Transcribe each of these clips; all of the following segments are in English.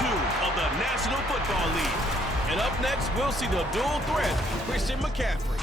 2 of the National Football League. And up next, we'll see the dual threat, Christian McCaffrey.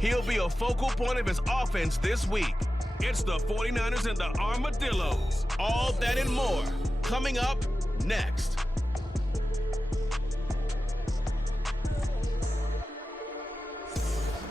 He'll be a focal point of his offense this week. It's the 49ers and the Armadillos. All that and more coming up next.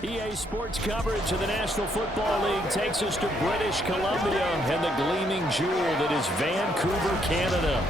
EA Sports coverage of the National Football League takes us to British Columbia and the gleaming jewel that is Vancouver, Canada.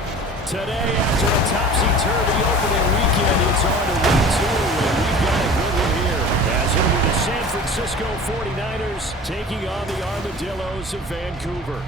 Today, after a topsy-turvy opening weekend, it's on to week 2, and we've got a good one here. As it'll be the San Francisco 49ers taking on the Armadillos of Vancouver.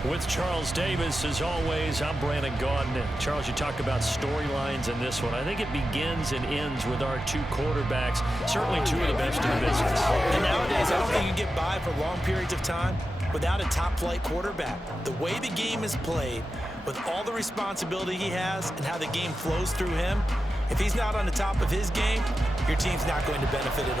With Charles Davis, as always, I'm Brandon Gaudin. Charles, you talk about storylines in this one. I think it begins and ends with our two quarterbacks, certainly two of the best in the business. And nowadays, I don't think you can get by for long periods of time without a top-flight quarterback. The way the game is played, with all the responsibility he has and how the game flows through him, if he's not on the top of his game, your team's not going to benefit at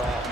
all.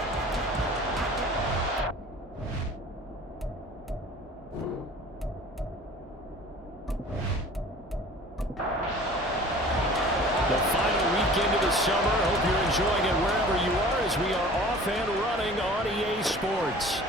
The final weekend of the summer. Hope you're enjoying it wherever you are as we are off and running on EA Sports.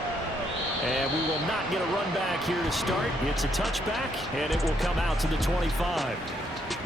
And we will not get a run back here to start. It's a touchback, and it will come out to the 25.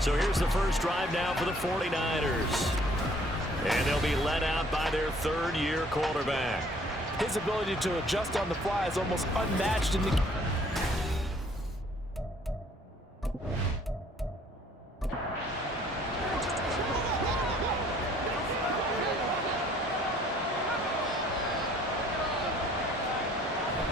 So here's the first drive now for the 49ers. And they'll be led out by their third-year quarterback. His ability to adjust on the fly is almost unmatched in the game.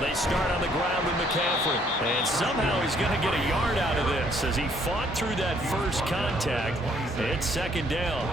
They start on the ground with McCaffrey. And somehow he's going to get a yard out of this as he fought through that first contact. It's second down.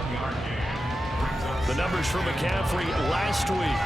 The numbers for McCaffrey last week.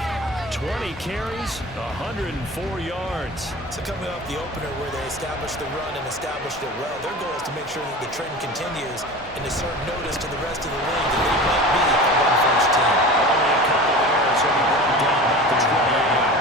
20 carries, 104 yards. So coming off the opener where they established the run and established it well, their goal is to make sure that the trend continues and to serve notice to the rest of the league that they might be a run-first team. Only a couple errors will be brought down about the 28.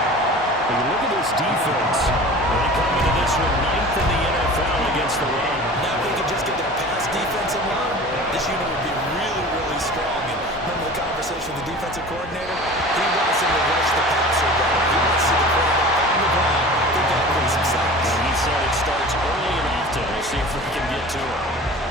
When you look at this defense, they come into this one 9th in the NFL against the run. Now if they could just get their pass defense in line, this unit would be really, really strong. And remember the conversation with the defensive coordinator? He wants them to rush the passer better. He wants to see the quarterback on the ground. They've got to bring some sacks. And he said it starts early and often. We'll see if we can get to it.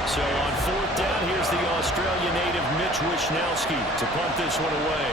So on fourth down, here's the Australia native Mitch Wishnowsky to punt this one away.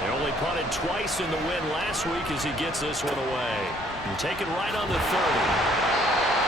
They only punted twice in the win last week as he gets this one away. And take it right on the 30.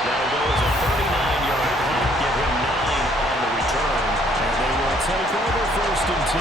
That'll go as a 39-yard punt. Give him 9 on the return. And they will take over first and 10.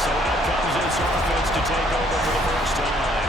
So out comes this offense to take over for the first time.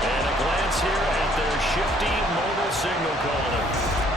And a glance here at their shifty mobile signal caller.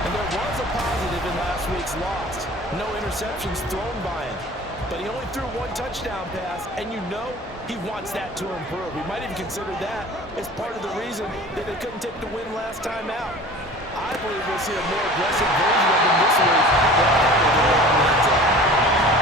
And there was a positive in last week's loss. No interceptions thrown by him. But he only threw one touchdown pass, and you know he wants that to improve. We might even consider that as part of the reason that they couldn't take the win last time out. I believe we'll see a more aggressive version of him this week.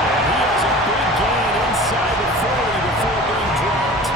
And he has a big gain inside the 40 before being dropped.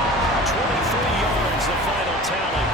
23 yards, the final tally.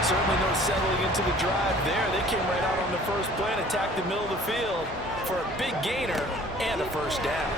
Certainly no settling into the drive there. They came right out on the first play and attacked the middle of the field for a big gainer and a first down.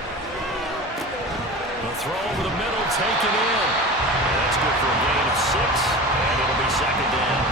The throw over the middle, taken in. And that's good for a gain of 6, and it'll be second down.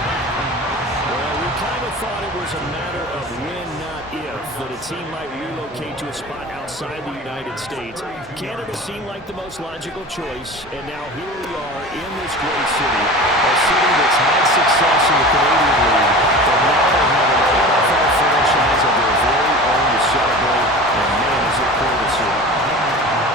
Well, we kind of thought it was a matter of when, not if, that a team might relocate to a spot outside the United States. Canada seemed like the most logical choice, and now here we are in this great city, a city that's had success in the Canadian League, but now they have an NFL franchise of their very own to celebrate, and man, is it cool to see.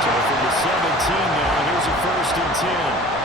So from the 17 now, here's a first and 10.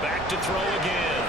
Back to throw again.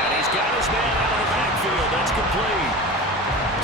And he's got his man out of the backfield. That's complete.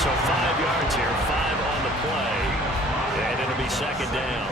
So 5 yards here, 5 on the play. And it'll be second down.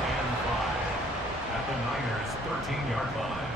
At the Niners' 13-yard line.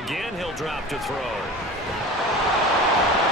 Again, he'll drop to throw.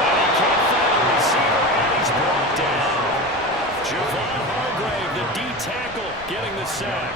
And he can't find a receiver, and he's brought down. Javon Hargrave, the D tackle, getting the sack.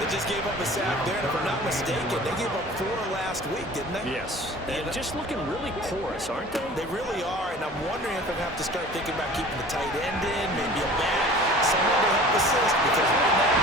The just gave up a sack there, and if I'm not mistaken, they gave up 4 last week, didn't they? Yes. And just looking really porous, aren't they? They really are, and I'm wondering if I'm going to have to start thinking about keeping the tight end in, maybe a back, someone to help assist, because right now,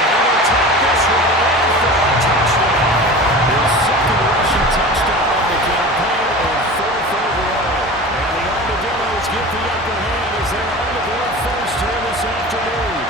they'll take this one in for a touchdown. His second rushing touchdown on the campaign and 4th overall. And the Armadillos get the upper hand as they're on the board first here this afternoon.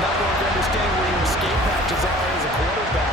Not going to understand where your escape patches are as a quarterback.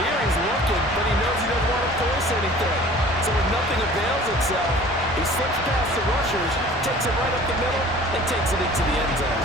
Here he's looking, but he knows he doesn't want to force anything. So when nothing avails itself, he slips past the rushers, takes it right up the middle, and takes it into the end zone.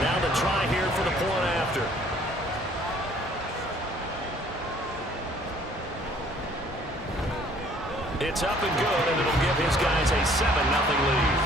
Now the try here for the point after. It's up and good, and it'll give his guys a 7-0 lead.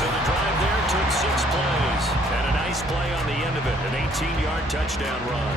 So the drive there took 6 plays, and a nice play on the end of it, an 18-yard touchdown run.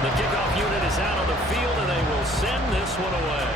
The kickoff unit is out on the field, and they will send this one away.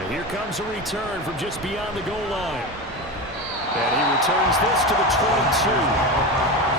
And here comes a return from just beyond the goal line. And he returns this to the 22.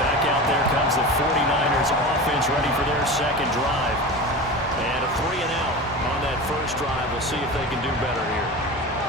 Back out there comes the 49ers offense ready for their second drive. And a 3-and-out on that first drive. We'll see if they can do better here.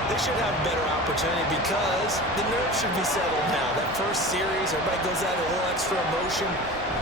They should have a better opportunity because the nerves should be settled now. That first series, everybody goes out a little extra emotion.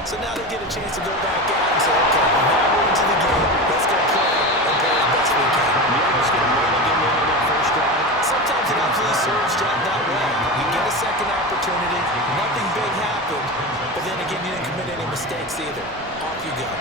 So now they get a chance to go back out and say, okay, now we're into the game. Let's go play and play the best we can. You're just going to really get rid of that first drive. Sometimes it absolutely serves John that way. You get a second opportunity, nothing big happened, but then again, you didn't commit any mistakes either. Off you go.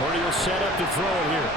Purdy will set up to throw it here.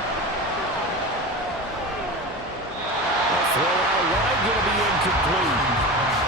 A throw out wide, going to be incomplete.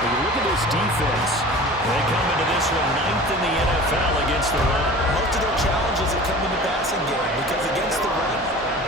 When you look at this defense, they come into this one 9th in the NFL against the run. Most of their challenges have come in the passing game because against the run,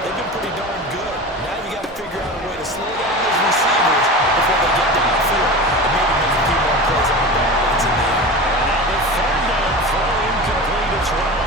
they've been pretty darn good. Now you got to figure out a way to slow down those receivers before they get downfield and maybe make a few more plays on the ball once in the air. And now the 3rd down throw incomplete as well.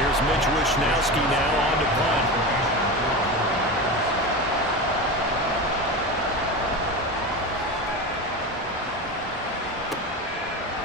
Here's Mitch Wishnowski now on to punt.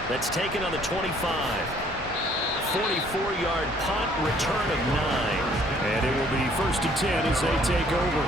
That's taken on the 25. 44-yard punt, return of 9. And it will be 1st and 10 as they take over.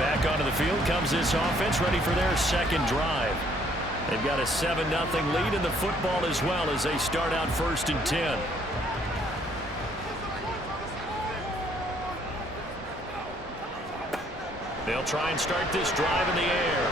Back onto the field comes this offense, ready for their second drive. They've got a 7-0 lead in the football as well as they start out 1st and 10. They'll try and start this drive in the air.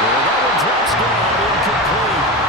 That one drops down, incomplete.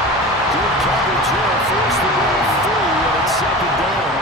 Good coverage here, forced the ball through, and it's 2nd down.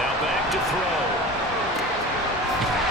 Now back to throw.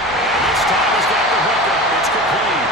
And this time he's got the hook up. It's complete.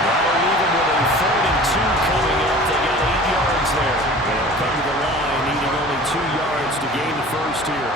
That'll leave him with a 3rd and 2 coming up. They got 8 yards there. They'll come to the line, needing only 2 yards to gain the first here.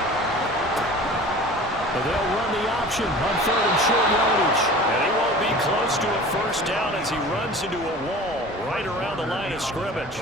They'll run the option on 3rd and short yardage. And he won't be close to a first down as he runs into a wall right around the line of scrimmage.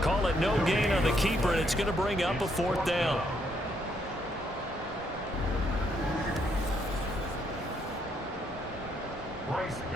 Call it no gain on the keeper, and it's going to bring up a 4th down.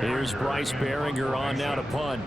Here's Bryce Behringer on now to punt.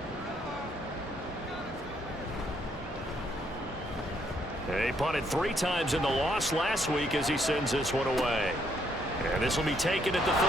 He punted 3 times in the loss last week as he sends this one away. And this will be taken at the 13.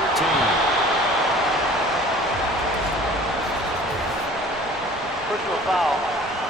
Personal foul.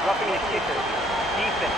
Roughing the kicker. Defense.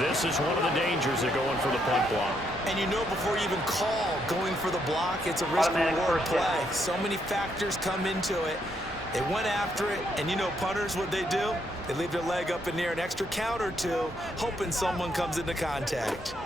This is one of the dangers of going for the punt block. And you know before you even call going for the block, it's a risk-reward play. So many factors come into it. They went after it, and you know punters, what they do? They leave their leg up in the air an extra count or two, hoping someone comes into contact.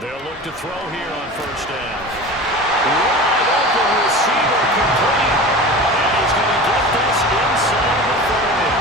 They'll look to throw here on 1st down. Wide open receiver complete. And he's going to get this inside the 30.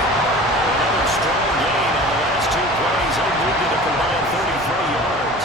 Another strong gain on the last 2 plays. They moved it a combined 33 yards.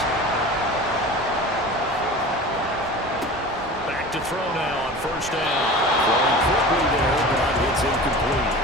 Back to throw now on 1st down. Throwing quickly there, but it's incomplete.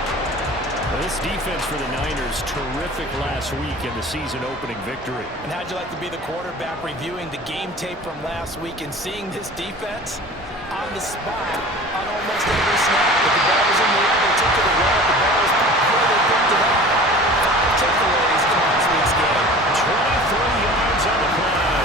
Well, this defense for the Niners, terrific last week in the season-opening victory. And how'd you like to be the quarterback reviewing the game tape from last week and seeing this defense on the spot on almost every snap? If the ball was in the air, they took it away. If the ball was picked away, they picked it up. 5 takeaways in last week's game. 23 yards on the play.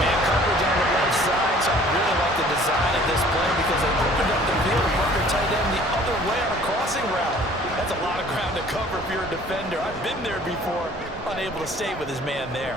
Man coverage on the left side, so I really like the design of this play because they opened up the field and worked their tight end the other way on a crossing route. That's a lot of ground to cover if you're a defender. I've been there before, unable to stay with his man there.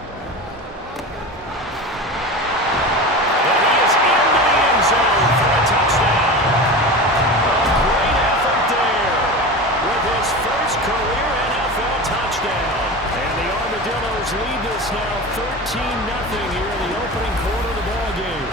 And he is into the end zone for a touchdown. A great effort there with his first career NFL touchdown. And the Armadillos lead this now 13-0 here in the opening quarter of the ball game.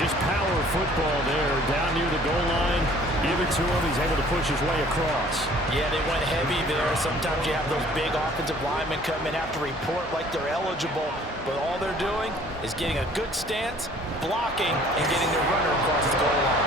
Just power football there, down near the goal line. Give it to him. He's able to push his way across. Yeah, they went heavy there. Sometimes you have those big offensive linemen come in after report like they're eligible, but all they're doing is getting a good stance, blocking, and getting their runner across the goal line.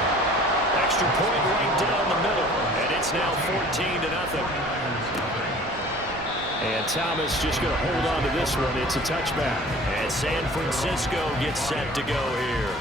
Extra point right down the middle, and it's now 14-0. And Thomas just going to hold on to this one. It's a touchback. And San Francisco gets set to go here.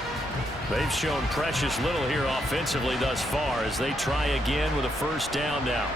They've shown precious little here offensively thus far as they try again with a first down now.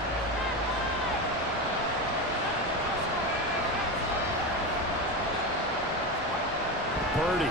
Purdy.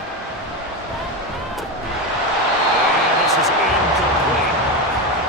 And this is incomplete.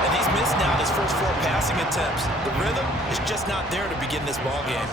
And he's missed now his first 4 passing attempts. The rhythm is just not there to begin this ball game.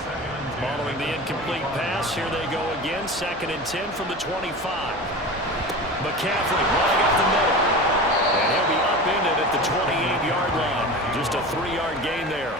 Following the incomplete pass, here they go again. 2nd and 10 from the 25. McCaffrey running up the middle. And he'll be upended at the 28-yard line. Just a 3-yard gain there.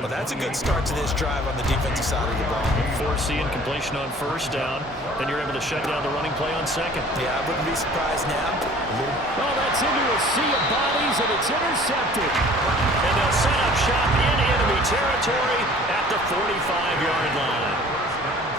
Well, that's a good start to this drive on the defensive side of the ball. Force the incompletion on first down. Then you're able to shut down the running play on second. Yeah, I wouldn't be surprised now. Oh, that's into a sea of bodies, and it's intercepted. And they'll set up shop in enemy territory at the 45-yard line.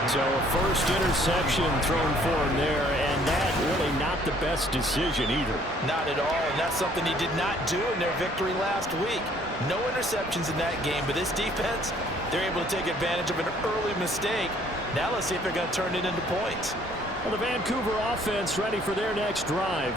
So a first interception thrown for him there, and that really not the best decision either. Not at all, and that's something he did not do in their victory last week. No interceptions in that game, but this defense, they're able to take advantage of an early mistake. Now let's see if they're going to turn it into points. Well, the Vancouver offense ready for their next drive.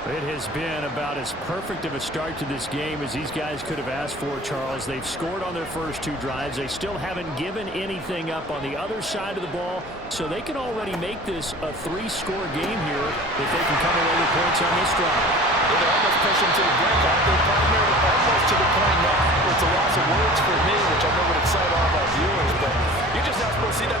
It has been about as perfect of a start to this game as these guys could have asked for, Charles. They've scored on their first 2 drives. They still haven't given anything up on the other side of the ball, so they can already make this a 3-score game here if they can come away with points on this drive. They're almost pushing to the brink. They're partnered almost to the point now. It's a loss of words for me, which I know would excite all of our viewers, but you're just not supposed to see that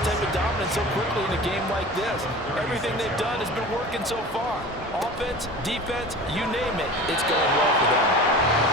type of dominance so quickly in a game like this. Everything they've done has been working so far. Offense, defense, you name it, it's going well for them.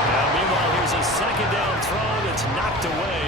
Now, meanwhile, here's a 2nd down throw that's knocked away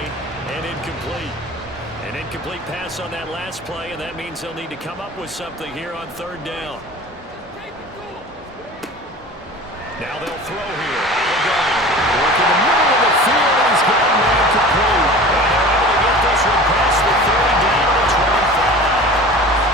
and incomplete. An incomplete pass on that last play, and that means they'll need to come up with something here on 3rd down. Now they'll throw here. Work in the middle of the field, and he's got a man complete. And they're able to get this one past the 30 down to 25.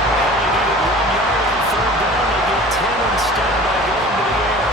They only needed 1 yard on 3rd down. They get 10 instead by going to the air.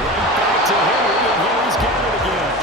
Right back to Henry, and Henry's got it again.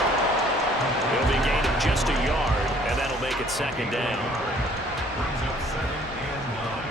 It'll be a gain of just a yard, and that'll make it 2nd down. Brings up 2nd and 9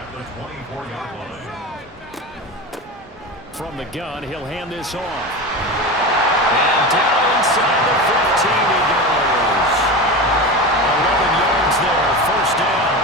at the 24-yard line. From the gun, he'll hand this off. And down inside the 15 he goes. 11 yards there, 1st down.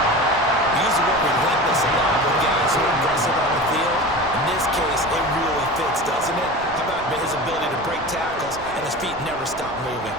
We use the word relentless a lot with guys who are aggressive on the field. In this case, it really fits, doesn't it? How about his ability to break tackles and his feet never stop moving?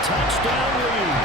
Touchdown lead.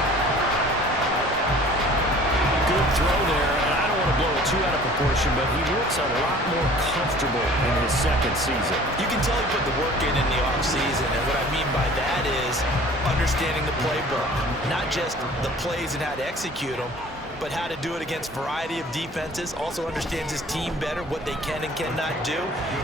Good throw there, and I don't want to blow it too out of proportion, but he looks a lot more comfortable in his 2nd season. You can tell he put the work in the offseason, and what I mean by that is understanding the playbook, not just the plays and how to execute them, but how to do it against a variety of defenses. Also understands his team better, what they can and cannot do.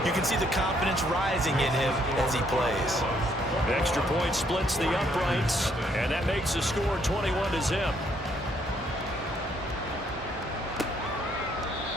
You can see the confidence rising in him as he plays. The extra point splits the uprights, and that makes the score 21-0.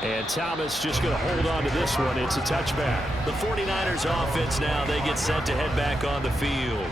And Thomas just going to hold on to this one. It's a touchback. The 49ers offense now, they get set to head back on the field.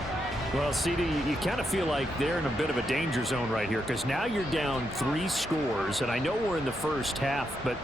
Well, CD, you kind of feel like they're in a bit of a danger zone right here because now you're down 3 scores, and I know we're in the first half, but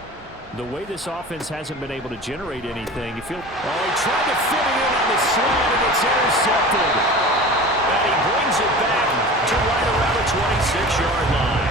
the way this offense hasn't been able to generate anything, you feel... Oh, he tried to fit it in on the slant, and it's intercepted. And he brings it back to right around the 26-yard line.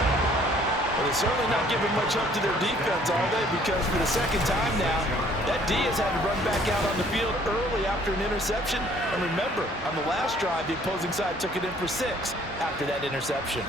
Well, they're certainly not giving much up to their defense, are they? Because for the second time now, that D has had to run back out on the field early after an interception. And remember, on the last drive, the opposing side took it in for 6 after that interception.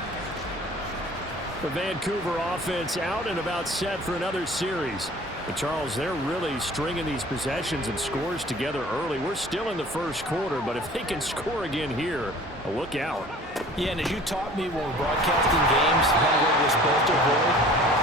The Vancouver offense out and about set for another series. But Charles, they're really stringing these possessions and scores together early. We're still in the first quarter, but if they can score again here, look out. Yeah, and as you taught me when we're broadcasting games, what we're supposed to avoid,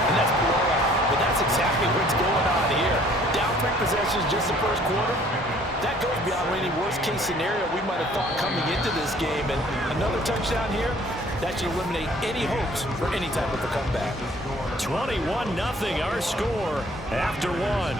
and that's blowout. But that's exactly what's going on here. Down 3 possessions just the first quarter. That goes beyond any worst-case scenario we might have thought coming into this game. And another touchdown here, that should eliminate any hopes for any type of a comeback. 21-0 our score after 1.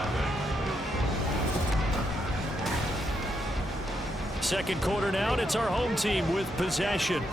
Second quarter now, and it's our home team with possession.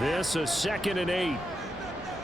This a 2nd and 8.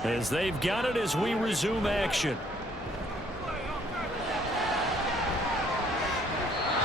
As they've got it as we resume action.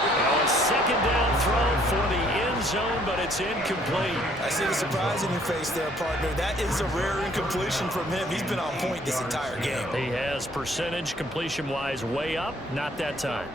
Now a second down throw for the end zone, but it's incomplete. I see the surprise in your face there, partner. That is a rare incompletion from him. He's been on point this entire game. He has percentage completion-wise way up, not that time.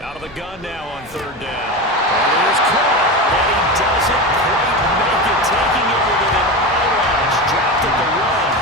Out of the gun now on 3rd down. And it is caught, and he doesn't quite make it, taking it with an eye-lash, dropped at the 1.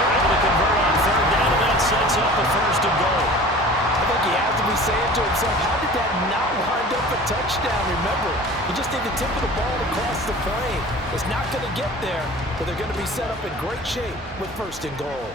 They're able to convert on 3rd down, and that sets up a 1st and goal. I think he has to be saying to himself, how did that not wind up a touchdown? Remember, you just need the tip of the ball across the plane. It's not going to get there, but they're going to be set up in great shape with 1st and goal.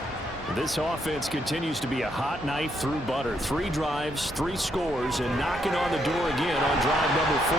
This offense continues to be a hot knife through butter. 3 drives, 3 scores, and knocking on the door again on drive number 4.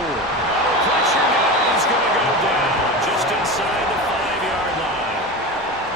Pressure now is going to go down just inside the 5-yard line.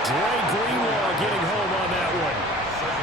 Dre Greenlaw getting home on that one.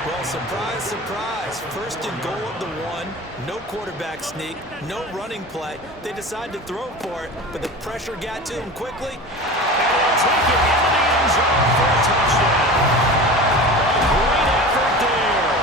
Well, surprise, surprise. 1st and goal at the 1. No quarterback sneak, no running play. They decided to throw for it, but the pressure got to him quickly. And they'll take it into the end zone for a touchdown. Great effort there.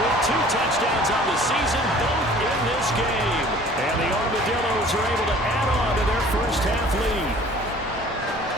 With 2 touchdowns on the season, both in this game. And the Armadillos are able to add on to their first half lead.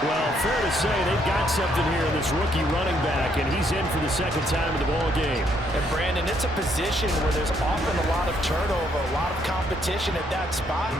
Well, fair to say they've got something here in this rookie running back, and he's in for the 2nd time in the ball game. And Brandon, it's a position where there's often a lot of turnover, a lot of competition at that spot.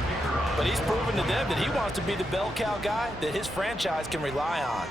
But he's proven to them that he wants to be the bell cow guy that his franchise can rely on.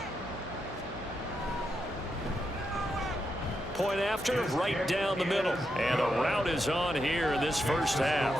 Point after, right down the middle. And a route is on here in this first half.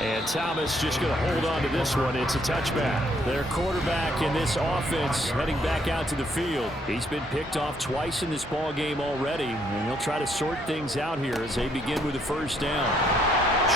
And Thomas just going to hold on to this one. It's a touchback. Their quarterback in this offense heading back out to the field. He's been picked off twice in this ball game already, and he'll try to sort things out here as they begin with the 1st down.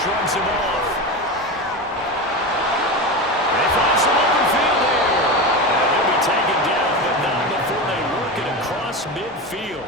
Shrugs him off. They find some open field there. And they'll be taken down, but not before they work it across midfield.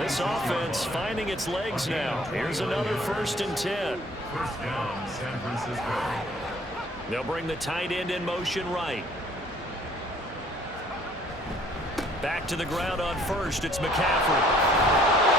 This offense finding its legs now. Here's another 1st and 10. 1st down, San Francisco. They'll bring the tight end in motion right. Back to the ground on 1st. It's McCaffrey.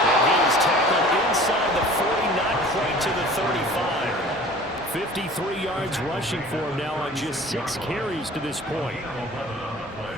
And he is tackled inside the 40, not quite to the 35. 53 yards rushing for him now on just 6 carries to this point. 11 on the play.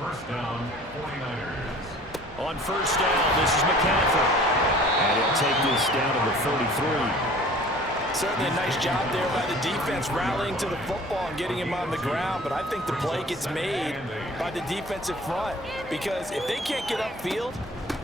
1st down, 49ers. On 1st down, this is McCaffrey. And he'll take this down to the 33. Certainly a nice job there by the defense rallying to the football and getting him on the ground, but I think the play gets made by the defensive front because if they can't get upfield,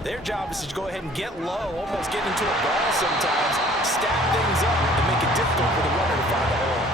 their job is to go ahead and get low, almost get into a ball sometimes, stack things up, and make it difficult for the runner to find a hole.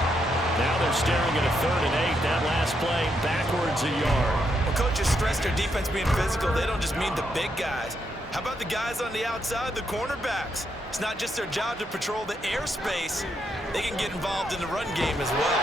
Now they're staring at a 3rd and 8. That last play backwards gains a yard. Well, coaches stress their defense being physical. They don't just mean the big guys. How about the guys on the outside, the cornerbacks? It's not just their job to patrol the airspace. They can get involved in the run game as well.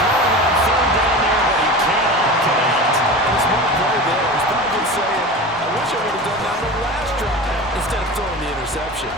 Throwing on third down there, but he cannot connect. And a smart play there. He's probably saying, I wish I would have done that on the last drive instead of throwing the interception.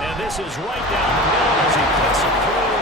And this is right down the middle as he puts it through.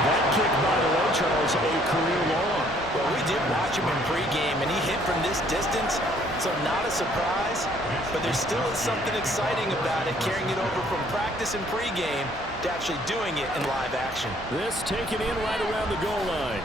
That kick, by the way, Charles, a career long. Well, we did watch him in pregame, and he hit from this distance, so not a surprise. But there still is something exciting about it, carrying it over from practice and pregame to actually doing it in live action. This taken in right around the goal line.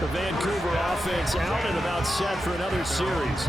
The Vancouver offense out and about set for another series.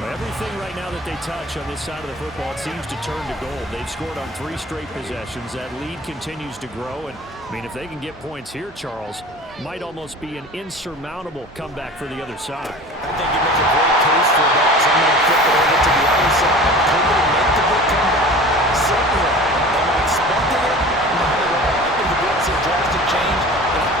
Everything right now that they touch on this side of the football seems to turn to gold. They've scored on 3 straight possessions. That lead continues to grow. And, I mean, if they can get points here, Charles, might almost be an insurmountable comeback for the other side. I think you make a great case for that. So I'm going to flip it over to the other side. Could they make the big comeback? Certainly. Am I expecting it? No. I think the Bills have drastic change in how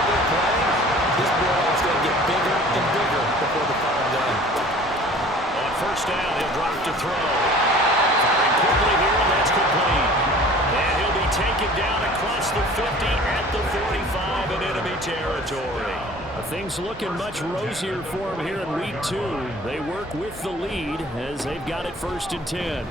they're playing. This blowout's going to get bigger and bigger before the final done. On first down, he'll drop to throw. Firing quickly here, and that's complete. And he'll be taken down across the 50 at the 45 in enemy territory. Things looking much rosier for him here in week 2. They work with the lead as they've got it 1st and 10.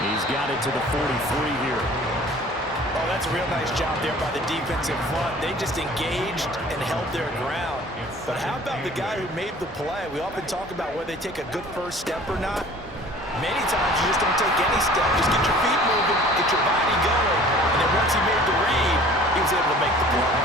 He's got it to the 43 here. Oh, that's a real nice job there by the defensive front. They just engaged and held their ground. But how about the guy who made the play? We often talk about whether they take a good first step or not. Many times you just don't take any step. Just get your feet moving, get your body going. And then once he made the read, he was able to make the play.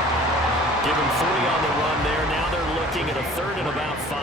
Give him 3 on the run there. Now they're looking at a 3rd and about 5.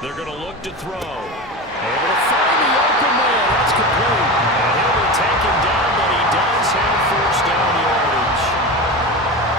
They're going to look to throw. Able to find the open man. That's complete. And he'll be taken down, but he does have first down yardage.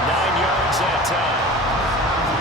9 yards that time.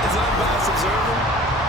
As an unbiased observer,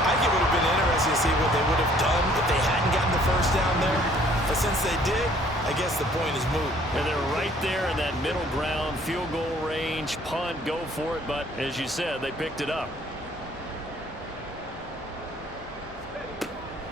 I think it would have been interesting to see what they would have done if they hadn't gotten the first down there. But since they did, I guess the point is moot. And they're right there in that middle ground, field goal range, punt, go for it. But as you said, they picked it up.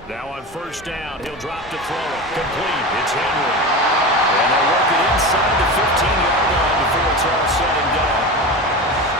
Now on first down, he'll drop to throw it. Complete. It's Henry. And they'll work it inside the 15-yard line before it's all said and done.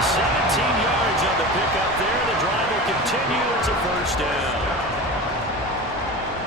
17 yards on the pickup there. The drive will continue. It's a first down.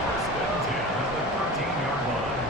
First and 10 at the 13-yard line.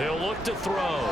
He'll look to throw.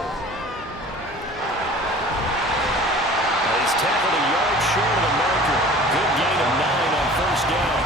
He's tackled a yard short of the marker. Good gain of 9 on first down.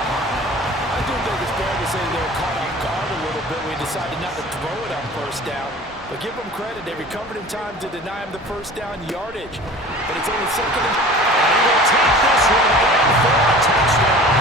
I do think it's fair to say they were caught off guard a little bit. We decided not to throw it on first down. But give them credit. They recovered in time to deny him the first down yardage. But it's only 2nd and... And he will take this one in for a touchdown.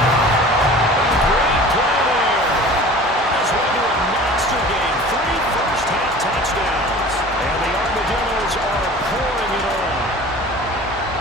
Great play there. As well to a monster game. 3 first-half touchdowns. And the Armadillos are pouring it on.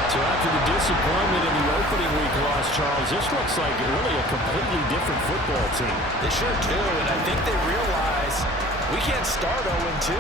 So after the disappointment in the opening week loss, Charles, this looks like really a completely different football team. They sure do, and I think they realize we can't start 0-2,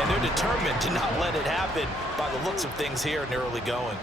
and they're determined to not let it happen by the looks of things here in the early going.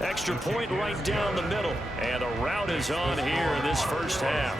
Extra point right down the middle. And a rout is on here in this first half.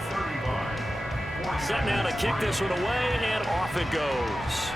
Set now to kick this one away, and off it goes.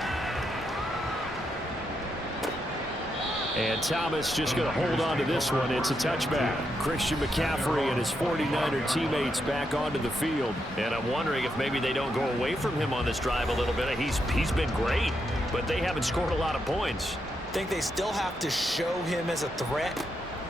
And Thomas just going to hold on to this one. It's a touchback. Christian McCaffrey and his 49er teammates back onto the field. And I'm wondering if maybe they don't go away from him on this drive a little bit. He's been great, but they haven't scored a lot of points. I think they still have to show him as a threat.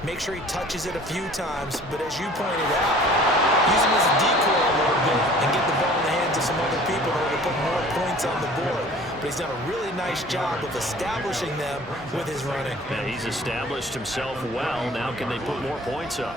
Make sure he touches it a few times. But as you pointed out, use him as a decoy a little bit and get the ball in the hands of some other people in order to put more points on the board. But he's done a really nice job of establishing them with his running. Yeah, he's established himself well. Now can they put more points up?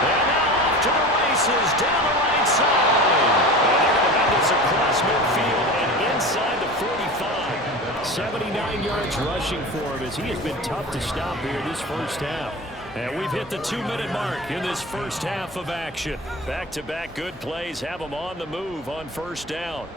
And now off to the races down the right side. And they're going to It's across midfield and inside the 45. 79 yards rushing for him as he has been tough to stop here this first half. And we've hit the 2-minute mark in this first half of action. Back-to-back good plays have them on the move on first down.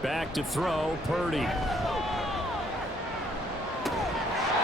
Back to throw, Purdy.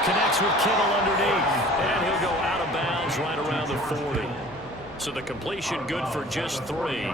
Connects with Kittle underneath. And he'll go out of bounds right around the 40. So the completion good for just 3.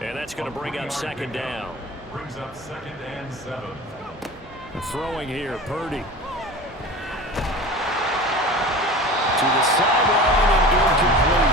And that's going to bring up second down. Brings up 2nd and 7. Throwing here, Purdy. To the sideline and incomplete.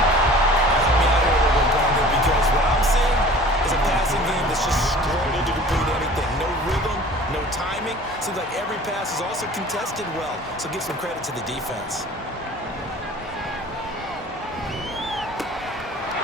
Help me out here a little bit, Brandon, because what I'm seeing is a passing game that's just struggled to complete anything. No rhythm, no timing. Seems like every pass is also contested well, so give some credit to the defense.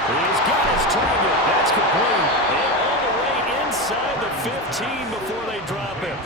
He's got his target. That's complete. And all the way inside the 15 before they drop him.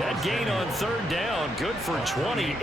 That gain on third down, good for 28.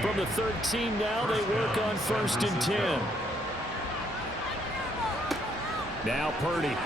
From the 13 now, they work on 1st and 10. Now Purdy. And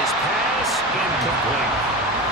his pass incomplete.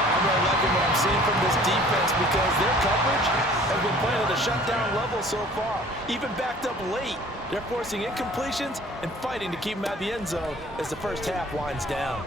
I'm really liking what I'm seeing from this defense because their coverage has been playing at a shutdown level so far. Even backed up late, they're forcing incompletions and fighting to keep him out of the end zone as the first half winds down.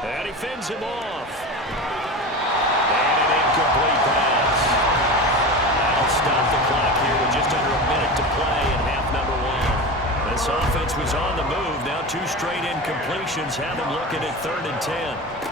And he fends him off. And an incomplete pass. That'll stop the clock here with just under a minute to play in half number 1. This offense was on the move. Now 2 straight incompletions have them looking at 3rd and 10.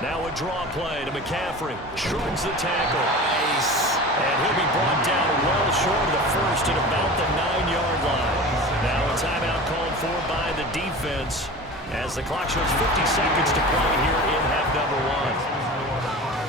Now a draw play to McCaffrey. Shrugs the tackle. Nice. And he'll be brought down well short of the first at about the 9-yard line. Now a timeout called for by the defense as the clock shows 50 seconds to play here in half number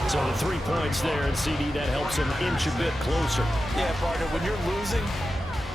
1. So the 3 points there, and CD, that helps them inch a bit closer. Yeah, partner, when you're losing,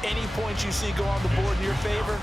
any points you see go on the board in your favor,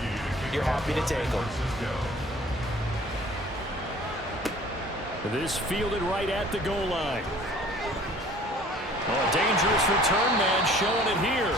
you're happy to take them. This fielded right at the goal line. Oh, a dangerous return man showing it here.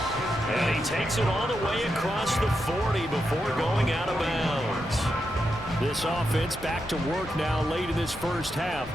And he takes it all the way across the 40 before going out of bounds. This offense back to work now late in this first half.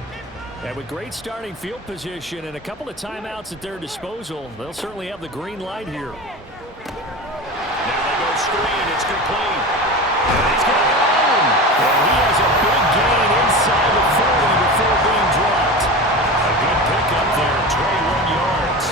And with great starting field position and a couple of timeouts at their disposal, they'll certainly have the green light here. Now they go screen. It's complete. And he's got it home. And he has a big gain inside the 40 before being dropped. A good pickup there, 21 yards.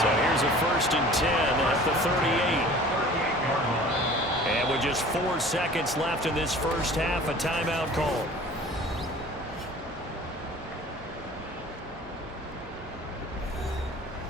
So here's a 1st and 10 at the 38. And with just 4 seconds left in this first half, a timeout call.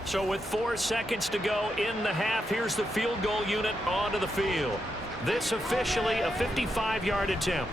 So with 4 seconds to go in the half, here's the field goal unit onto the field. This officially a 55-yard attempt.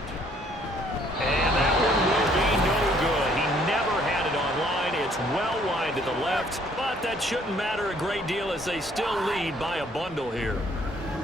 And that one will be no good. He never had it on line. It's well wide to the left, but that shouldn't matter a great deal as they still lead by a bundle here.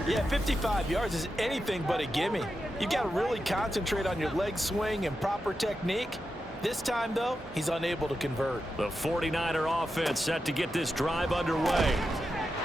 Yeah, 55 yards is anything but a gimme. You've got to really concentrate on your leg swing and proper technique. This time, though, he's unable to convert. The 49er offense set to get this drive underway.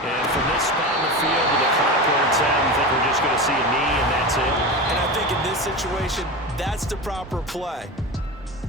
And from this spot in the field with the clock where it's at, I think we're just going to see a knee, and that's it. And I think in this situation, that's the proper play.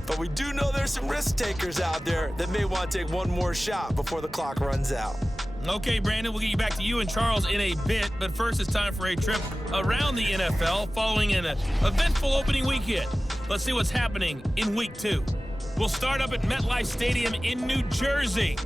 But we do know there's some risk takers out there that may want to take one more shot before the clock runs out. Okay, Brandon, we'll get you back to you and Charles in a bit, but first it's time for a trip around the NFL following an eventful opening weekend. Let's see what's happening in Week 2. We'll start up at MetLife Stadium in New Jersey.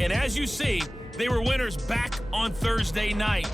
And as you see, they were winners back on Thursday night.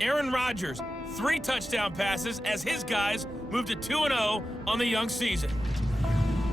Aaron Rodgers, 3 touchdown passes as his guys moved to 2-0 on the young season.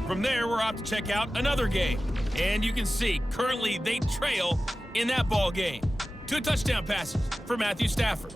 From there, we're off to check out another game. And you can see, currently they trail in that ball game. 2 touchdown passes for Matthew Stafford.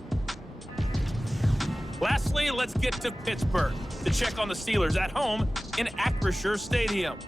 Lastly, let's get to Pittsburgh to check on the Steelers at home in Acrisure Stadium.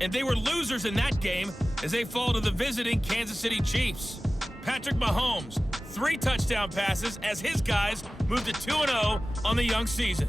And they were losers in that game as they fall to the visiting Kansas City Chiefs. Patrick Mahomes, 3 touchdown passes as his guys moved to 2-0 on the young season.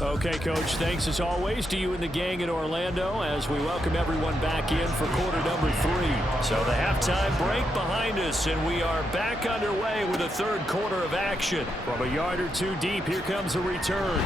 Okay, Coach, thanks as always to you and the gang in Orlando as we welcome everyone back in for quarter number 3. So the halftime break behind us, and we are back underway with the third quarter of action. From a yard or two deep, here comes a return.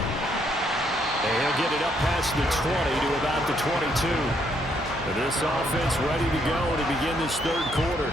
And he'll get it up past the 20 to about the 22. And this offense ready to go to begin this third quarter.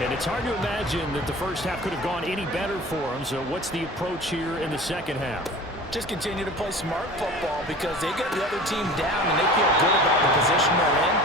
And it's hard to imagine that the first half could have gone any better for them. So what's the approach here in the second half? Just continue to play smart football because they get the other team down and they feel good about the position they're in.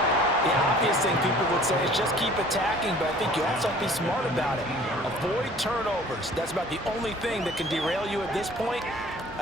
The obvious thing people would say is just keep attacking, but I think you also have to be smart about it. Avoid turnovers. That's about the only thing that can derail you at this point.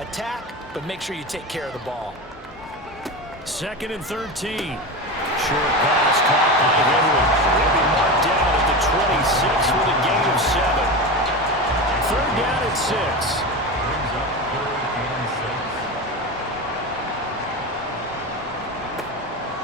Attack, but make sure you take care of the ball. 2nd and 13. Short pass caught by Henry. They'll be marked down at the 26 with a gain of 7. 3rd down at 6.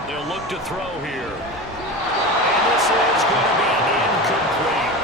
They'll look to throw here. And this is going to be incomplete.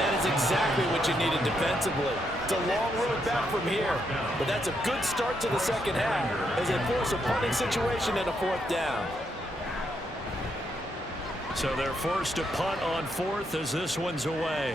That is exactly what you needed defensively. It's a long road back from here, but that's a good start to the second half as they force a punting situation and a 4th down. So they're forced to punt on 4th as this one's away.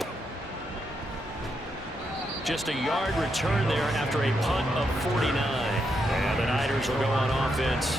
Just a yard return there after a punt of 49. And the Niners will go on offense.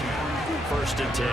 1st and 10.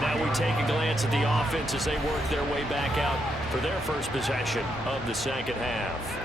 Now we take a glance at the offense as they work their way back out for their first possession of the second half.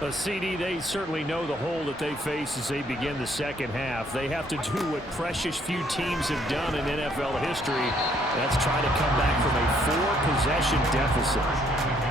A CD, they certainly know the hole that they face as they begin the second half. They have to do what precious few teams have done in NFL history. That's trying to come back from a 4-possession deficit.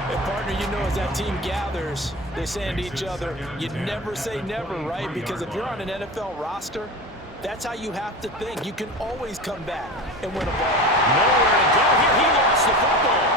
And partner, you know, as that team gathers, they're saying to each other, you never say never, right? Because if you're on an NFL roster, that's how you have to think. You can always come back and win a ball. Nowhere to go here. He lost the football.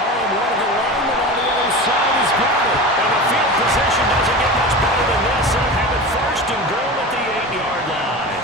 Oh, and one of the linemen on the other side has got it. And the field position doesn't get much better than this. And have it 1st and goal at the 8-yard line.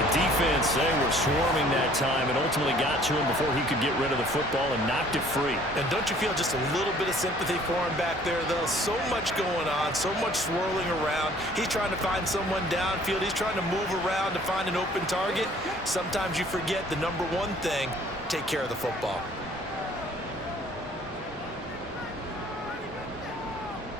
The defense, they were swarming that time and ultimately got to him before he could get rid of the football and knocked it free. And don't you feel just a little bit of sympathy for him back there, though? So much going on, so much swirling around. He's trying to find someone downfield. He's trying to move around to find an open target. Sometimes you forget the number one thing, take care of the football.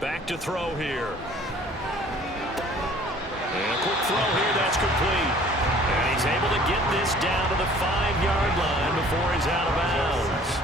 Back to throw here. And a quick throw here, that's complete. And he's able to get this down to the 5-yard line before he's out of bounds.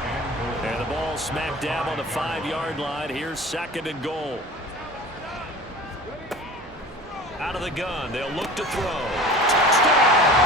And the ball smack dab on the 5-yard line. Here's 2nd and goal. Out of the gun, they'll look to throw. Touchdown!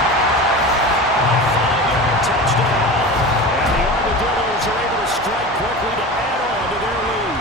A 5-yard touchdown. And the Armadillos are able to strike quickly to add on to their lead.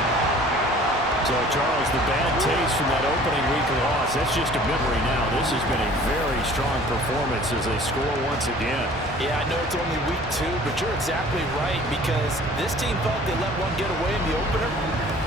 So, Charles, the bad taste from that opening week loss, that's just a memory now. This has been a very strong performance as they score once again. Yeah, I know it's only week 2, but you're exactly right because this team thought they let one get away in the opener.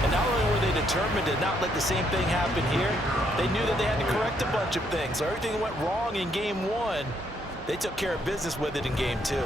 And not only were they determined to not let the same thing happen here, they knew that they had to correct a bunch of things. So everything that went wrong in game 1, they took care of business with it in game 2.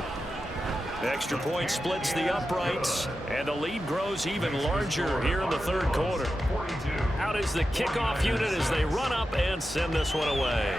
The extra point splits the uprights, and the lead grows even larger here in the third quarter. Out is the kickoff unit as they run up and send this one away.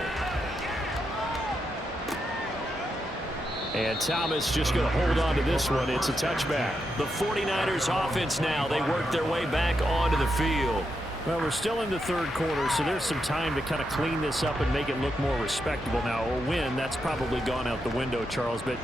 And Thomas just going to hold on to this one. It's a touchback. The 49ers offense now, they work their way back onto the field. Well, we're still in the third quarter, so there's some time to kind of clean this up and make it look more respectable now. A win, that's probably gone out the window, Charles, but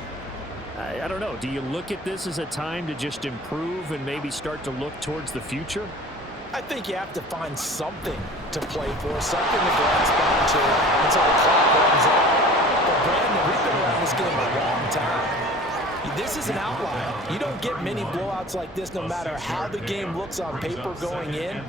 I don't know. Do you look at this as a time to just improve and maybe start to look towards the future? I think you have to find something to play for, something to grasp onto until the clock runs out. But Brandon, we've been around this game a long time. This is an outlier. You don't get many blowouts like this no matter how the game looks on paper going in.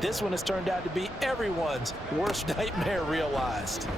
This one has turned out to be everyone's worst nightmare realized.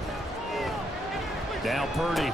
Now Purdy.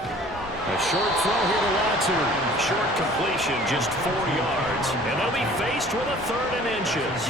A short throw here to Watson. Short completion, just 4 yards. And they'll be faced with a 3rd and inches.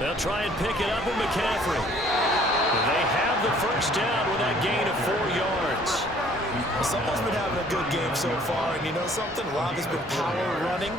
They'll try and pick it up with McCaffrey. They have the first down with that gain of 4 yards. Someone's been having a good game so far, and you know something? A lot has been power running.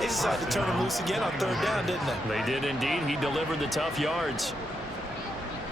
They decided to turn him loose again on third down, didn't they? They did indeed. He delivered the tough yards.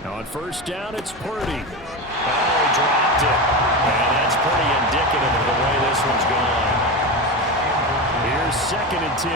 Now on first down, it's Purdy. Oh, he dropped it. And that's pretty indicative of the way this one's gone. Here's 2nd and 10.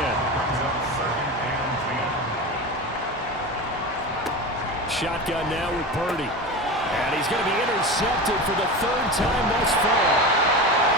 Shotgun now with Purdy. And he's going to be intercepted for the 3rd time thus far.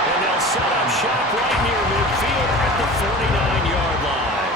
And they'll set up shop right near midfield at the 49-yard line.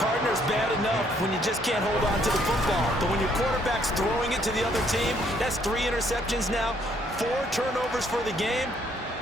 Partner's bad enough when you just can't hold on to the football. But when your quarterback's throwing it to the other team, that's 3 interceptions now, 4 turnovers for the game.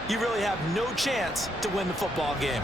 You really have no chance to win the football game.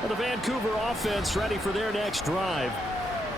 Well, the Vancouver offense ready for their next drive.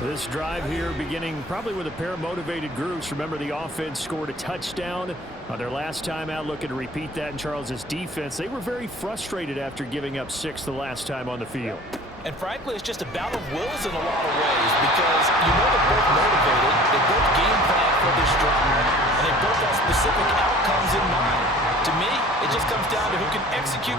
This drive here beginning probably with a pair of motivated groups. Remember, the offense scored a touchdown on their last time out, looking to repeat that in Charles's defense. They were very frustrated after giving up 6 the last time on the field. And frankly, it's just a battle of wills in a lot of ways because you know they're both motivated, they both game plan for this drive, and they both have specific outcomes in mind. To me, it just comes down to who can execute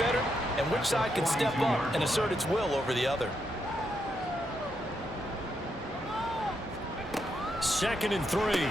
better and which side can step up and assert its will over the other. 2nd and 3. The kicker here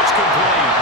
is complete.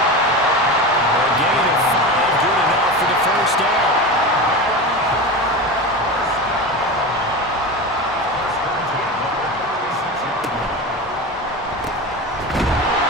A gain of 5, good enough for the first down.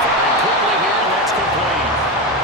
Firing quickly here, and that's complete.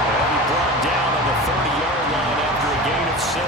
They'll be brought down on the 30-yard line after a gain of 6.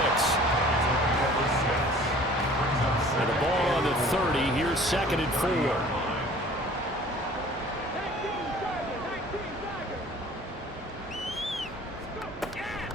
And the ball on the 30. Here's 2nd and 4.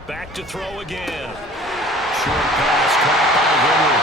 Back to throw again. Short pass caught by Henry.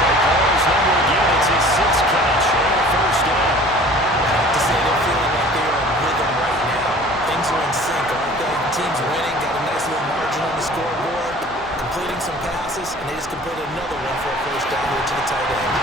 They call his number again. It's his 6th catch and a first down. I have to say they're feeling like they are in rhythm right now. Things are in sync, aren't they? The team's winning, got a nice little margin on the scoreboard, completing some passes, and they just completed another one for a first down here to the tight end.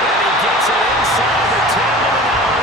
And he gets it inside the 10 and out.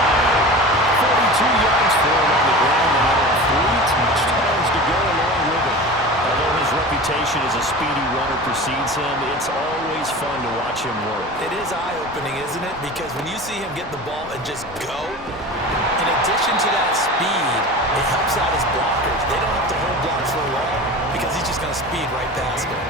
42 yards for him on the ground now. 3 touchdowns to go along with it. Although his reputation as a speedy runner precedes him, it's always fun to watch him work. It is eye-opening, isn't it? Because when you see him get the ball and just go, in addition to that speed, it helps out his blockers. They don't have to hold blocks for long because he's just going to speed right past them.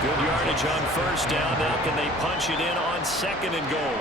Good yardage on first down. Now can they punch it in on 2nd and goal?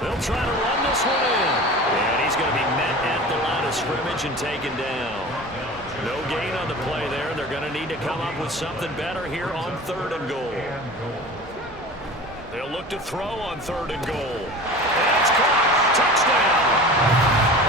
They'll try to run this one in. And he's going to be met at the line of scrimmage and taken down. No gain on the play there. They're going to need to come up with something better here on 3rd and goal. They'll look to throw on 3rd and goal. And it's caught. Touchdown.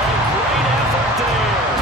A great effort there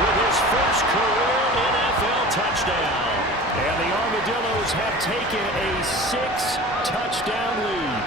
with his first career NFL touchdown. And the Armadillos have taken a 6-touchdown lead.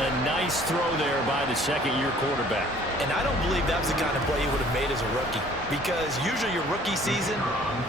A nice throw there by the 2nd-year quarterback. And I don't believe that was the kind of play he would have made as a rookie, because usually your rookie season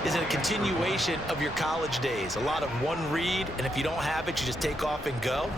is a continuation of your college days. A lot of one read, and if you don't have it, you just take off and go.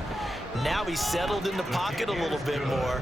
Now he's settled in the pocket a little bit more,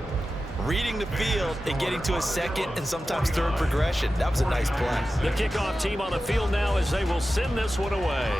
reading the field and getting to a 2nd and sometimes 3rd progression. That was a nice play. The kickoff team on the field now as they will send this one away.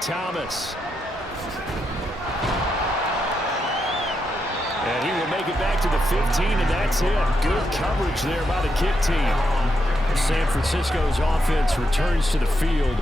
Thomas. And he will make it back to the 15, and that's it. Good coverage there by the kick team. San Francisco's offense returns to the field.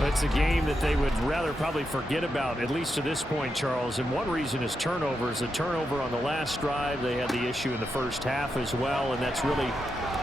It's a game that they would rather probably forget about, at least to this point, Charles. And one reason is turnovers. A turnover on the last drive. They had the issue in the first half as well, and that's really,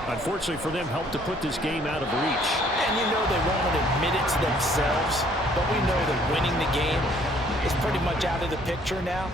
unfortunately for them, helped to put this game out of reach. And you know they won't admit it to themselves, but we know that winning the game is pretty much out of the picture now.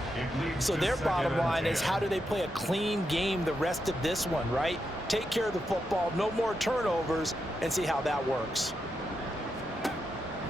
So their bottom line is, how do they play a clean game the rest of this one, right? Take care of the football, no more turnovers, and see how that works.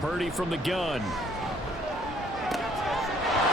Purdy from the gun.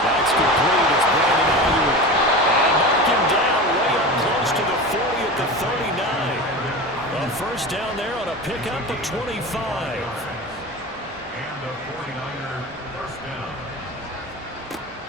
That's complete. It's Brandon Ayuk. And knock him down way up close to the 40 at the 39. A first down there on a pickup of 25. And the 49er first down.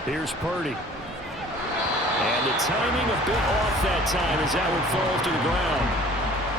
Here's Purdy. And the timing a bit off that time as that one falls to the ground.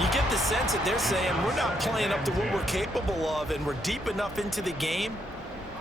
You get the sense that they're saying we're not playing up to what we're capable of, and we're deep enough into the game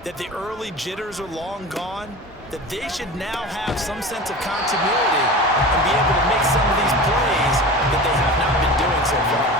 that the early jitters are long gone, that they should now have some sense of continuity and be able to make some of these plays that they have not been doing so far.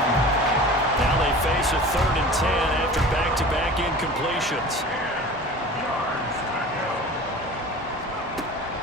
Now they face a 3rd and 10 after back-to-back incompletions.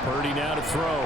Purdy now to throw.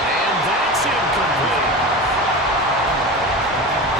And that's incomplete.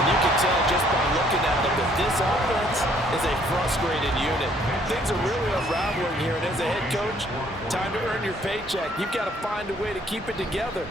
And you can tell just by looking at them that this offense is a frustrated unit. Things are really unraveling here, and as a head coach, time to earn your paycheck. You've got to find a way to keep it together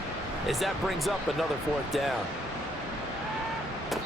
as that brings up another 4th down.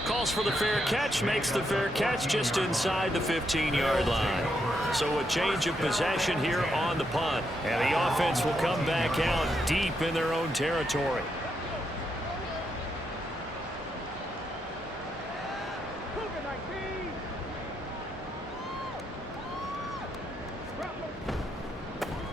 Calls for the fair catch, makes the fair catch just inside the 15-yard line. So a change of possession here on the punt. And the offense will come back out deep in their own territory.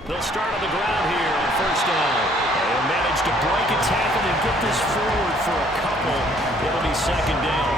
They'll start on the ground here on 1st down. They'll manage to break a tackle and get this forward for a couple. It'll be 2nd down.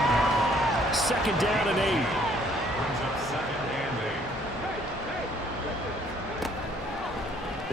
2nd down and 8. Brings up 2nd and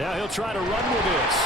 8. Now he'll try to run with this.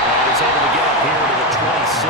And he's able to get up here to the 26.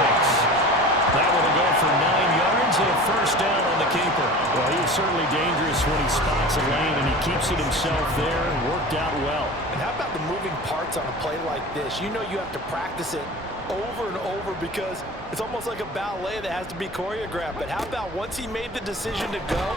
That one will go for 9 yards and a 1st down on the keeper. Well, he is certainly dangerous when he spots a lane, and he keeps it himself there and worked out well. And how about the moving parts on a play like this? You know you have to practice it over and over because it's almost like a ballet that has to be choreographed. But how about once he made the decision to go,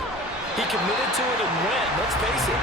he committed to it and went. Let's face it,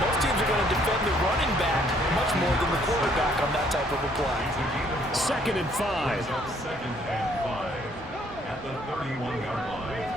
most teams are going to defend the running back much more than the quarterback on that type of a play. 2nd and 5. 2nd and 5 at the 31-yard line.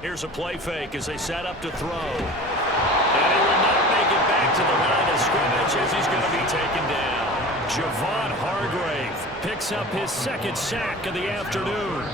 Here's a play fake as they set up to throw. And he will not make it back to the line of scrimmage as he's going to be taken down. Javon Hargrave picks up his 2nd sack of the afternoon.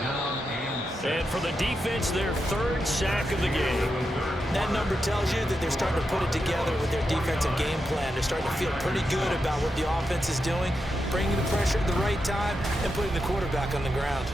And for the defense, their 3rd sack of the game. That number tells you that they're starting to put it together with their defensive game plan. They're starting to feel pretty good about what the offense is doing, bringing the pressure at the right time, and putting the quarterback on the ground.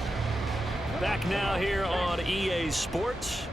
Back now here on EA Sports.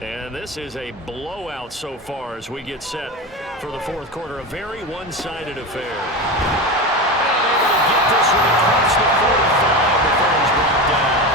And this is a blowout so far as we get set for the 4th quarter. A very one-sided affair. And able to get this one across the 45 before he's brought down.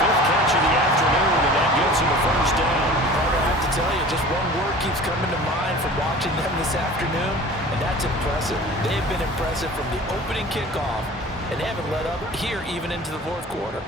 5th catch of the afternoon, and that gives him a 1st down. Carter, I have to tell you, just one word keeps coming to mind from watching them this afternoon, and that's impressive. They've been impressive from the opening kickoff, and they haven't let up here even into the 4th quarter.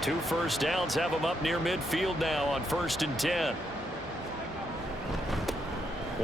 2 first downs have him up near midfield now on 1st and 10.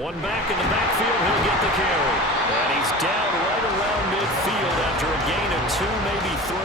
One back in the backfield, he'll get the carry. And he's down right around midfield after a gain of 2, maybe 3.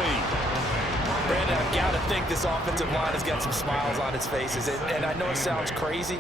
Brandon, I've got to think this offensive line has got some smiles on its faces. And I know it sounds crazy,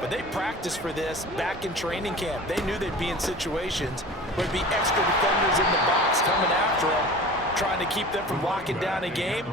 but they practiced for this back in training camp. They knew they'd be in situations where there'd be extra defenders in the box coming after them, trying to keep them from locking down a game.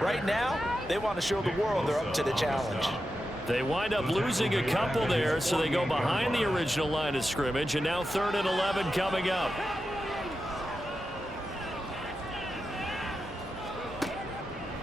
Right now, they want to show the world they're up to the challenge. They wind up losing a couple there, so they go behind the original line of scrimmage, and now 3rd and 11 coming up.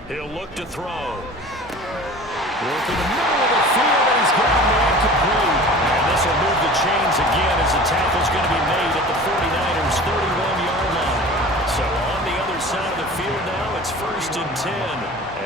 He'll look to throw. Work in the middle of the field, and he's got him complete. And this will move the chains again as the tackle's going to be made at the 49ers' 31-yard line. So on the other side of the field now, it's 1st and 10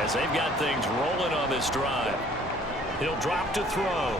as they've got things rolling on this drive. He'll drop to throw.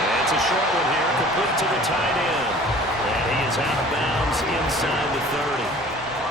And it's a short one here, complete to the tight end. And he is out of bounds inside the 30.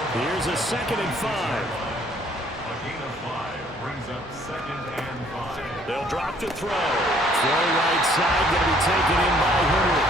Here's a 2nd and 5. A gain of 5 brings up 2nd and 5. They'll drop to throw. Throw right side, going to be taken in by Henry.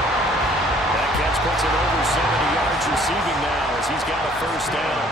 That catch puts him over 70 yards receiving now as he's got a 1st down.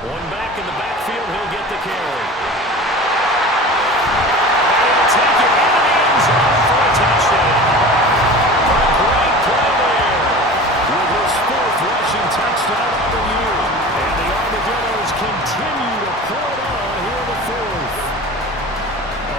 One back in the backfield, he'll get the carry. And he'll take it into the end zone for a touchdown. A great play there with his 4th rushing touchdown of the year. And the Armadillos continue to pour it on here in the 4th.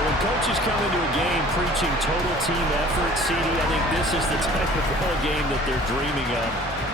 When coaches come into a game preaching total team effort, CD, I think this is the type of ball game that they're dreaming of.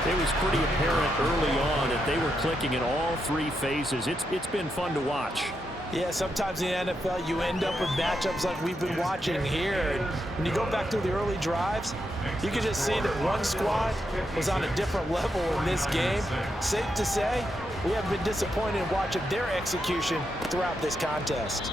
It was pretty apparent early on that they were clicking in all three phases. It's been fun to watch. Yeah, sometimes in the NFL you end up with matchups like we've been watching here. And when you go back to the early drives, you can just see that one squad was on a different level in this game. Safe to say, we haven't been disappointed in watching their execution throughout this contest.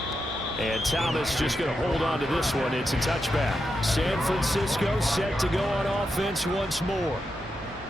And Thomas just going to hold on to this one. It's a touchback. San Francisco set to go on offense once more.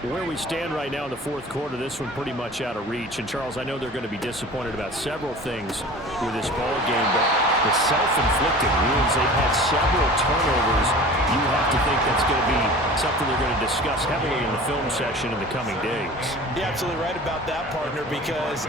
Where we stand right now in the fourth quarter, this one pretty much out of reach. And, Charles, I know they're going to be disappointed about several things with this ball game, but the self-inflicted wounds, they've had several turnovers. You have to think that's going to be something they're going to discuss heavily in the film session in the coming days. You're absolutely right about that, partner, because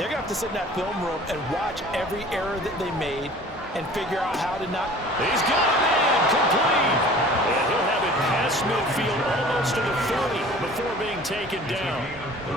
they're going to have to sit in that film room and watch every error that they made and figure out how to not. He's got a man complete. And he'll have it past midfield almost to the 30 before being taken down.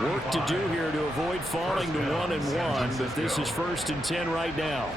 Work to do here to avoid falling to 1-1, but this is 1st and 10 right now.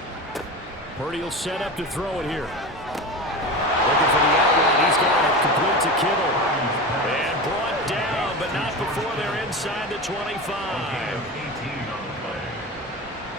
Purdy will set up to throw it here. Looking for the outlet. He's got it complete to Kittle. And brought down, but not before they're inside the 25. 18 on the play.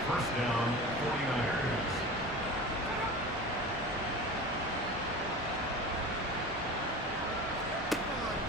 First down, 49ers.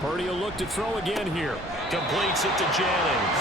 Purdy will look to throw again here. Completes it to Jennings.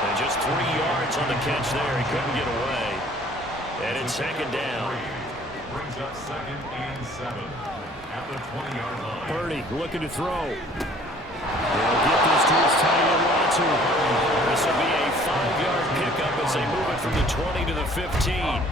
And just 3 yards on the catch there. He couldn't get away. And it's second down. Brings up 2nd and 7 at the 20-yard line. Purdy looking to throw. They'll get this to his tight end, Watson. This will be a 5-yard pickup as they move it from the 20 to the 15.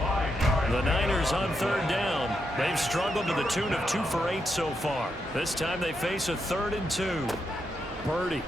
The Niners on 3rd down. They've struggled to the tune of 2 for 8 so far. This time they face a 3rd and 2. Purdy.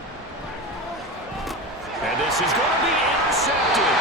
And this is going to be intercepted.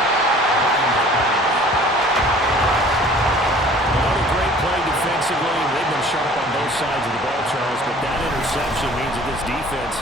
Another great play defensively. They've been sharp on both sides of the ball, Charles, but that interception means that this defense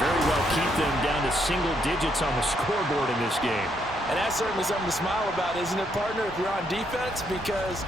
very well keep them down to single digits on the scoreboard in this game. And that's certainly something to smile about, isn't it, partner, if you're on defense? Because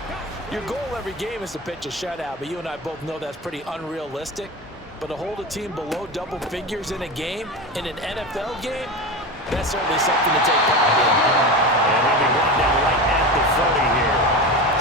your goal every game is to pitch a shutout, but you and I both know that's pretty unrealistic. But to hold a team below double figures in a game, in an NFL game, that's certainly something to take pride in. And he'll be run down right at the 30 here.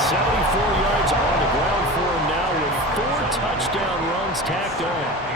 74 yards on the ground for him now with 4 touchdown runs tacked on.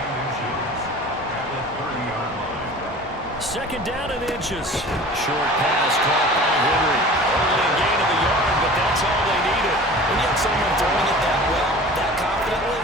Second down and inches. Short pass caught by Henry. Only a gain of a yard, but that's all they needed. When you have someone throwing it that well, that confidently,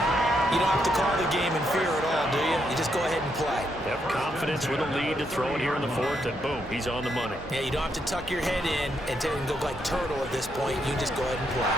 you don't have to call the game in fear at all, do you? You just go ahead and play. Yep, confidence with a lead to throw it here in the 4th, and boom, he's on the money. Yeah, you don't have to tuck your head in and go like turtle at this point. You just go ahead and play.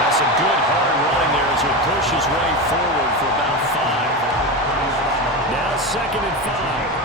That's some good hard running there as he pushes his way forward for about 5. Now 2nd and 5.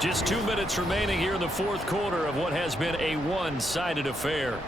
Just 2 minutes remaining here in the 4th quarter of what has been a one-sided affair.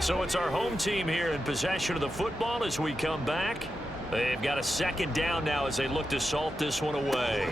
So it's our home team here in possession of the football as we come back. They've got a 2nd down now as they look to salt this one away.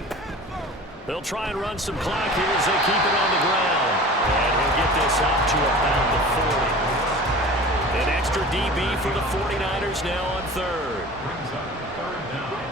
They'll try and run some clock here as they keep it on the ground. And he'll get this out to about the 40. An extra DB for the 49ers now on 3rd. Brings up 3rd down.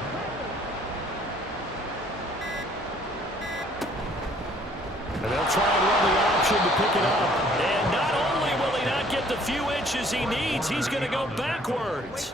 And they'll try and run the option to pick it up. And not only will he not get the few inches he needs, he's going to go backwards.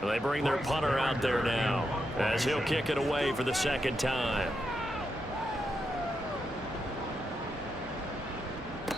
They bring their punter out there now as he'll kick it away for the 2nd time.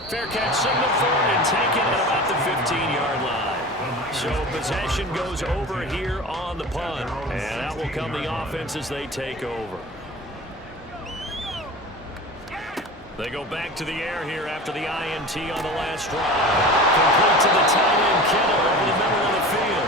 Fair catch signal for it and taken at about the 15-yard line. So possession goes over here on the punt. And out will come the offense as they take over. They go back to the air here after the INT on the last drive. Complete to the tight end, Kittle, over the middle of the field.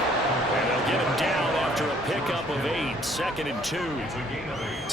And they'll get him down after a pickup of 8. 2nd and 2.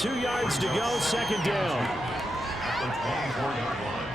2 yards to go, 2nd down. At the 24-yard line.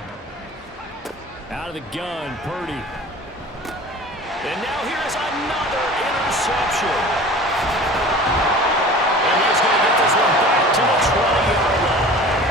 Out of the gun, Purdy. And now here's another interception. And he's going to get this one back to the 20-yard line.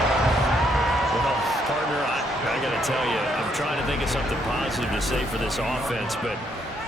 Well, tell you, I'm trying to think of something positive to say for this offense, but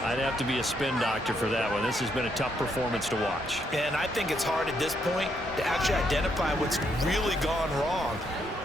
I'd have to be a spin doctor for that one. This has been a tough performance to watch. And I think it's hard at this point to actually identify what's really gone wrong.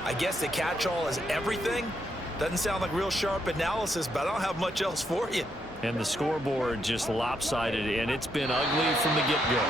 I guess the catch-all is everything. Doesn't sound like real sharp analysis, but I don't have much else for you. And the scoreboard just lopsided, and it's been ugly from the get-go.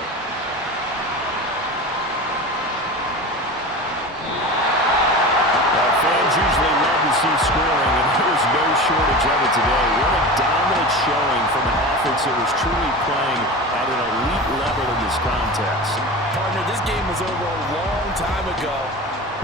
Fans usually love to see scoring, and there's no shortage of it today. What a dominant showing from an offense that was truly playing at an elite level in this contest. Partner, this game was over a long time ago,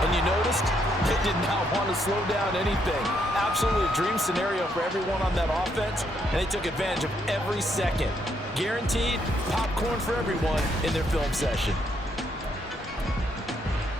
and you noticed they did not want to slow down anything. Absolutely a dream scenario for everyone on that offense, and they took advantage of every second. Guaranteed popcorn for everyone in their film session.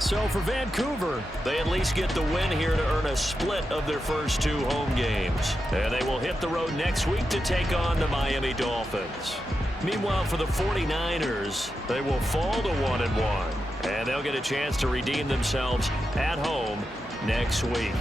So for Vancouver, they at least get the win here to earn a split of their first 2 home games. And they will hit the road next week to take on the Miami Dolphins. Meanwhile, for the 49ers, they will fall to 1-1. And they'll get a chance to redeem themselves at home next week.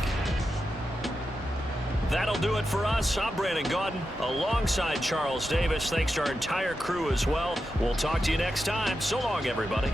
That'll do it for us. I'm Brandon Gaudin alongside Charles Davis. Thanks to our entire crew as well. We'll talk to you next time. So long, everybody.